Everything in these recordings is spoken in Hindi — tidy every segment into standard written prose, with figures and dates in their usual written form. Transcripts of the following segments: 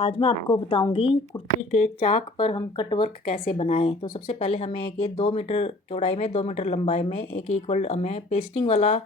आज मैं आपको बताऊंगी कुर्ती के चाक पर हम कट वर्क कैसे बनाएं। तो सबसे पहले हमें एक ये 2 मीटर चौड़ाई में 2 मीटर लंबाई में एक इक्वल हमें पेस्टिंग वाला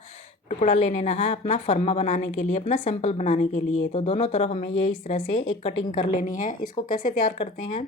टुकड़ा ले लेना है अपना फर्मा बनाने के लिए, अपना सैंपल बनाने के लिए। तो दोनों तरफ हमें ये इस तरह से एक कटिंग कर लेनी है। इसको कैसे तैयार करते हैं,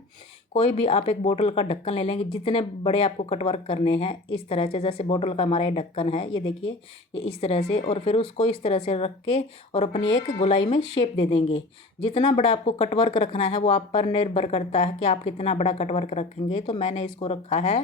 कोई भी आप एक बोतल का ढक्कन ले लेंगे, जितने बड़े आपको कट वर्क करने हैं इस तरह से, जैसे बोतल का हमारा ये ढक्कन है, ये देखिए ये इस तरह से, और फिर उसको इस तरह से रख के और अपनी एक गोलाई में शेप दे देंगे। जितना बड़ा आपको कटवर्क रखना है वो आप पर निर्भर करता है कि आप कितना बड़ा कटवर्क रखेंगे। तो मैंने इसको रखा है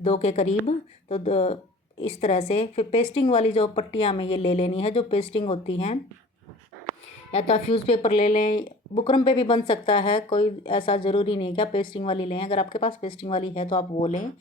2 के करीब। तो इस तरह से फिर पेस्टिंग वाली जो पट्टियाँ में ये ले लेनी है, जो पेस्टिंग होती हैं, या तो आप फ्यूज़ पेपर ले लें, बुकरम पे भी बन सकता है, कोई ऐसा ज़रूरी नहीं कि आप पेस्टिंग वाली लें। अगर आपके पास पेस्टिंग वाली है तो आप वो लें।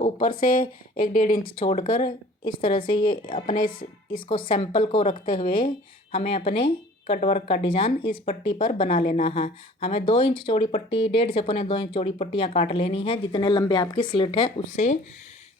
ऊपर से 1-1.5 इंच छोड़कर इस तरह से ये अपने इसको सैंपल को रखते हुए हमें अपने कटवर्क का डिज़ाइन इस पट्टी पर बना लेना है। हमें 2 इंच चौड़ी पट्टी, 1.5 से 2.25 इंच चौड़ी पट्टियाँ काट लेनी है। जितने लंबे आपकी स्लिट है उससे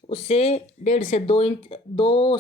उससे 1.5 से 2 इंच, 2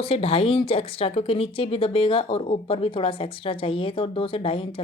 से 2.5 इंच एक्स्ट्रा, क्योंकि नीचे भी दबेगा और ऊपर भी थोड़ा सा एक्स्ट्रा चाहिए। तो 2 से 2.5 इंच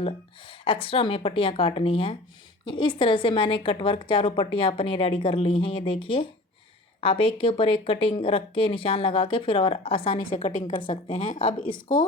एक्स्ट्रा हमें पट्टियाँ काटनी है। इस तरह से मैंने कटवर्क चारों पट्टियाँ अपनी रेडी कर ली हैं। ये देखिए, आप एक के ऊपर एक कटिंग रख के निशान लगा के फिर और आसानी से कटिंग कर सकते हैं। अब इसको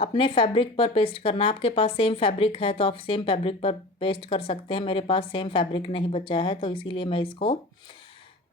अपने फैब्रिक पर पेस्ट करना। आपके पास सेम फैब्रिक है तो आप सेम फैब्रिक पर पेस्ट कर सकते हैं। मेरे पास सेम फैब्रिक नहीं बचा है तो इसीलिए मैं इसको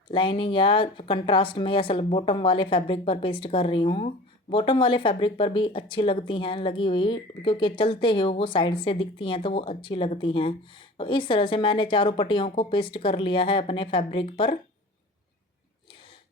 लाइनिंग या कंट्रास्ट में या बॉटम वाले फैब्रिक पर पेस्ट कर रही हूँ। बॉटम वाले फैब्रिक पर भी अच्छी लगती हैं लगी हुई, क्योंकि चलते हुए वो साइड से दिखती हैं तो वो अच्छी लगती हैं। तो इस तरह से मैंने चारों पट्टियों को पेस्ट कर लिया है अपने फैब्रिक पर।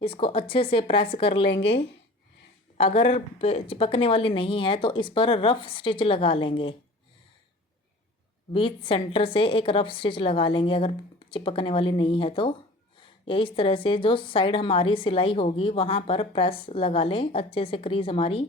इसको अच्छे से प्रेस कर लेंगे। अगर चिपकने वाली नहीं है तो इस पर रफ स्टिच लगा लेंगे, बीच सेंटर से एक रफ स्टिच लगा लेंगे अगर चिपकने वाली नहीं है तो। ये इस तरह से जो साइड हमारी सिलाई होगी वहाँ पर प्रेस लगा लें, अच्छे से क्रीज हमारी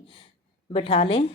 बिठा लें।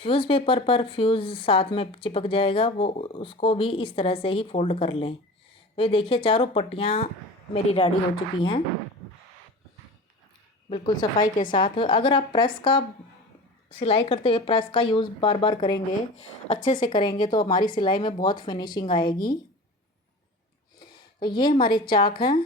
फ्यूज़ पेपर पर फ्यूज़ साथ में चिपक जाएगा, वो उसको भी इस तरह से ही फोल्ड कर लें। तो ये देखिए चारों पट्टियाँ मेरी रेडी हो चुकी हैं बिल्कुल सफाई के साथ। अगर आप प्रेस का सिलाई करते हुए प्रेस का यूज़ बार बार करेंगे, अच्छे से करेंगे, तो हमारी सिलाई में बहुत फिनिशिंग आएगी। तो ये हमारे चाक हैं।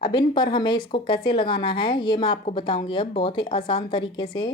अब इन पर हमें इसको कैसे लगाना है ये मैं आपको बताऊंगी। अब बहुत ही आसान तरीके से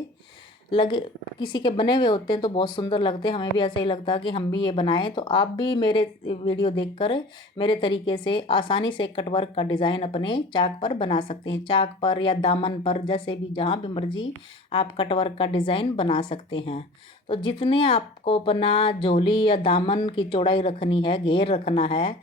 लगे, किसी के बने हुए होते हैं तो बहुत सुंदर लगते हैं, हमें भी ऐसा ही लगता है कि हम भी ये बनाएं। तो आप भी मेरे वीडियो देखकर मेरे तरीके से आसानी से कटवर्क का डिज़ाइन अपने चाक पर बना सकते हैं। चाक पर या दामन पर, जैसे भी जहाँ भी मर्जी आप कटवर्क का डिज़ाइन बना सकते हैं। तो जितने आपको अपना झोली या दामन की चौड़ाई रखनी है, घेर रखना है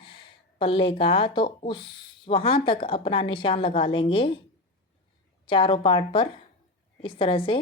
पल्ले का, तो उस वहाँ तक अपना निशान लगा लेंगे चारों पार्ट पर इस तरह से।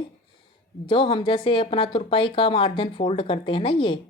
जो हम जैसे अपना तुरपाई का मार्जिन फोल्ड करते हैं ना, ये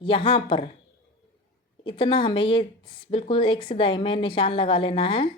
यहाँ पर इतना हमें ये बिल्कुल एक सिधाई में निशान लगा लेना है।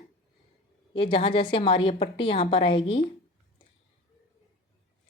ये जहाँ जैसे हमारी ये पट्टी यहाँ पर आएगी,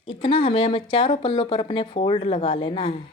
इतना हमें चारों पल्लों पर अपने फोल्ड लगा लेना है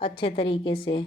अच्छे तरीके से।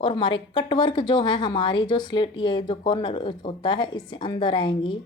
और हमारे कटवर्क जो है, हमारी जो स्लिट, ये जो कॉर्नर होता है, इससे अंदर आएंगी,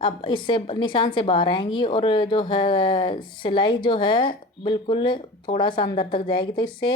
अब इससे निशान से बाहर आएंगी, और जो है सिलाई जो है बिल्कुल थोड़ा सा अंदर तक जाएगी। तो इससे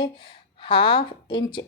1/2 इंच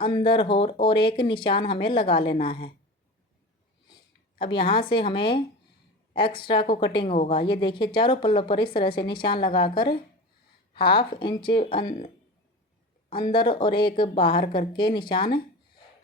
अंदर हो और एक निशान हमें लगा लेना है। अब यहाँ से हमें एक्स्ट्रा को कटिंग होगा। ये देखिए चारों पल्लों पर इस तरह से निशान लगाकर 1/2 इंच अंदर और एक बाहर करके निशान,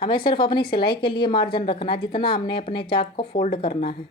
हमें सिर्फ अपनी सिलाई के लिए मार्जिन रखना, जितना हमने अपने चाक को फोल्ड करना है,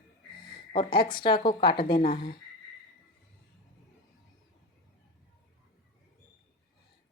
और एक्स्ट्रा को काट देना है।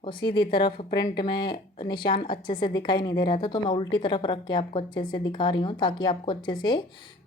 और सीधी तरफ प्रिंट में निशान अच्छे से दिखाई नहीं दे रहा था तो मैं उल्टी तरफ रख के आपको अच्छे से दिखा रही हूँ ताकि आपको अच्छे से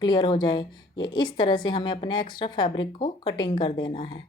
क्लियर हो जाए। ये इस तरह से हमें अपने एक्स्ट्रा फैब्रिक को कटिंग कर देना है।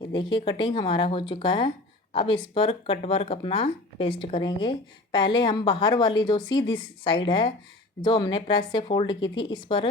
ये देखिए कटिंग हमारा हो चुका है। अब इस पर कटवर्क अपना पेस्ट करेंगे। पहले हम बाहर वाली जो सीधी साइड है, जो हमने प्रेस से फोल्ड की थी, इस पर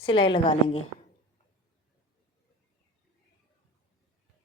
सिलाई लगा लेंगे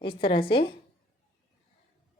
इस तरह से।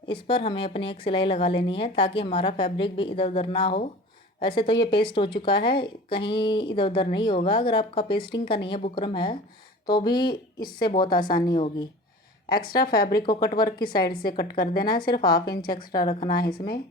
इस पर हमें अपनी एक सिलाई लगा लेनी है ताकि हमारा फैब्रिक भी इधर उधर ना हो। वैसे तो ये पेस्ट हो चुका है, कहीं इधर उधर नहीं होगा। अगर आपका पेस्टिंग का नहीं है, बुकरम है, तो भी इससे बहुत आसानी होगी। एक्स्ट्रा फैब्रिक को कटवर्क की साइड से कट कर देना है, सिर्फ 1/2 इंच एक्स्ट्रा रखना है इसमें।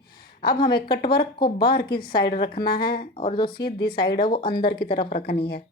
अब हमें कटवर्क को बाहर की साइड रखना है और जो सीधी साइड है वो अंदर की तरफ रखनी है।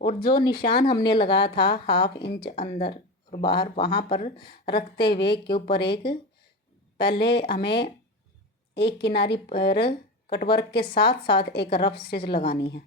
और जो निशान हमने लगाया था 1/2 इंच अंदर और बाहर, वहाँ पर रखते हुए के ऊपर एक, पहले हमें एक किनारी पर कटवर्क के साथ साथ एक रफ स्टिच लगानी है,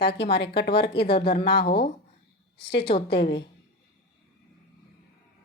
ताकि हमारे कटवर्क इधर उधर ना हो स्टिच होते हुए,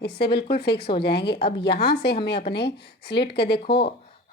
इससे बिल्कुल फिक्स हो जाएंगे। अब यहाँ से हमें अपने स्लिट के देखो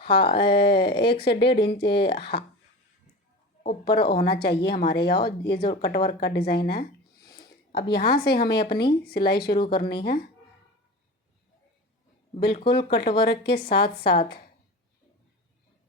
1 से 1.5 इंच ऊपर होना चाहिए हमारे यहाँ ये जो कटवर्क का डिज़ाइन है। अब यहाँ से हमें अपनी सिलाई शुरू करनी है, बिल्कुल कटवर्क के साथ साथ।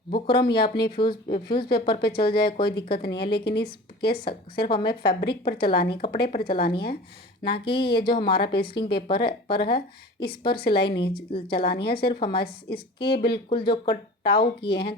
बुकरम या अपनी फ्यूज़ पेपर पे चल जाए कोई दिक्कत नहीं है, लेकिन इसके सिर्फ हमें फैब्रिक पर चलानी, कपड़े पर चलानी है, ना कि ये जो हमारा पेस्टिंग पेपर पर है इस पर सिलाई नहीं चलानी है। सिर्फ हमारे इसके बिल्कुल जो कटाव किए हैं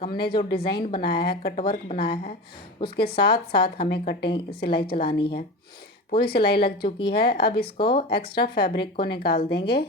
हमने, जो डिज़ाइन बनाया है, कटवर्क बनाया है, उसके साथ साथ हमें कटिंग सिलाई चलानी है। पूरी सिलाई लग चुकी है। अब इसको एक्स्ट्रा फैब्रिक को निकाल देंगे।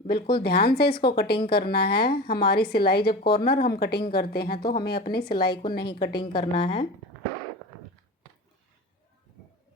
बिल्कुल ध्यान से इसको कटिंग करना है। हमारी सिलाई जब कॉर्नर हम कटिंग करते हैं तो हमें अपनी सिलाई को नहीं कटिंग करना है।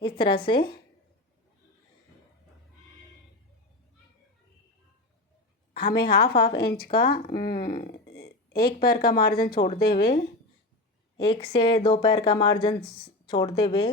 इस तरह से हमें 1/2 इंच का एक पैर का मार्जिन छोड़ते हुए, 1 से 2 पैर का मार्जिन छोड़ते हुए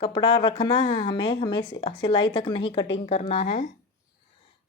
कपड़ा रखना है। हमें सिलाई तक नहीं कटिंग करना है,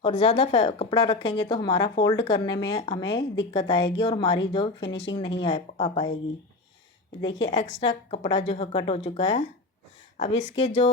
और ज़्यादा कपड़ा रखेंगे तो हमारा फोल्ड करने में हमें दिक्कत आएगी और हमारी जो फिनिशिंग नहीं आ पाएगी। देखिए एक्स्ट्रा कपड़ा जो है कट हो चुका है। अब इसके जो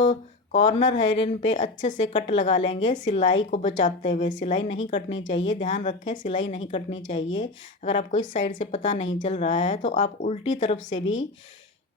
कॉर्नर है इन पे अच्छे से कट लगा लेंगे, सिलाई को बचाते हुए। सिलाई नहीं कटनी चाहिए, ध्यान रखें, सिलाई नहीं कटनी चाहिए। अगर आपको इस साइड से पता नहीं चल रहा है तो आप उल्टी तरफ से भी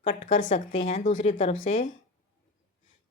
कट कर सकते हैं, दूसरी तरफ से।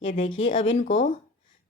ये देखिए अब इनको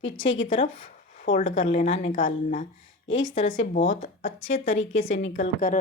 पीछे की तरफ फोल्ड कर लेना, निकाल लेना। ये इस तरह से बहुत अच्छे तरीके से निकल कर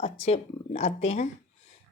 अच्छे आते हैं।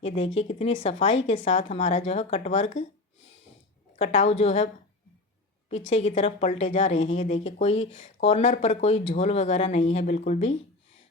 ये देखिए कितनी सफाई के साथ हमारा जो है कटवर्क, कटाव जो है पीछे की तरफ पलटे जा रहे हैं। ये देखिए कोई कॉर्नर पर कोई झोल वगैरह नहीं है बिल्कुल भी।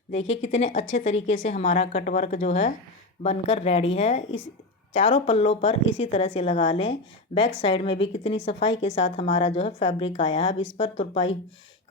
देखिए कितने अच्छे तरीके से हमारा कटवर्क जो है बनकर रेडी है। इस चारों पल्लों पर इसी तरह से लगा लें। बैक साइड में भी कितनी सफाई के साथ हमारा जो है फैब्रिक आया है। अब इस पर तुरपाई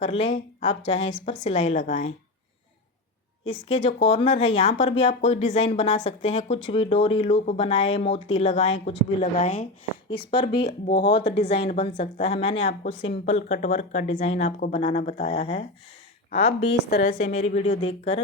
कर लें, आप चाहें इस पर सिलाई लगाएं। इसके जो कॉर्नर है यहाँ पर भी आप कोई डिज़ाइन बना सकते हैं, कुछ भी डोरी लूप बनाए, मोती लगाएं, कुछ भी लगाएं। इस पर भी बहुत डिज़ाइन बन सकता है। मैंने आपको सिंपल कटवर्क का डिज़ाइन आपको बनाना बताया है। आप भी इस तरह से मेरी वीडियो देखकर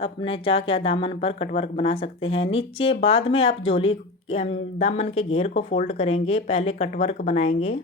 अपने चाक या दामन पर कटवर्क बना सकते हैं। नीचे बाद में आप झोली दामन के घेर को फोल्ड करेंगे, पहले कटवर्क बनाएंगे,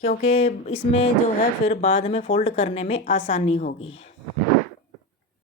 क्योंकि इसमें जो है फिर बाद में फोल्ड करने में आसानी होगी।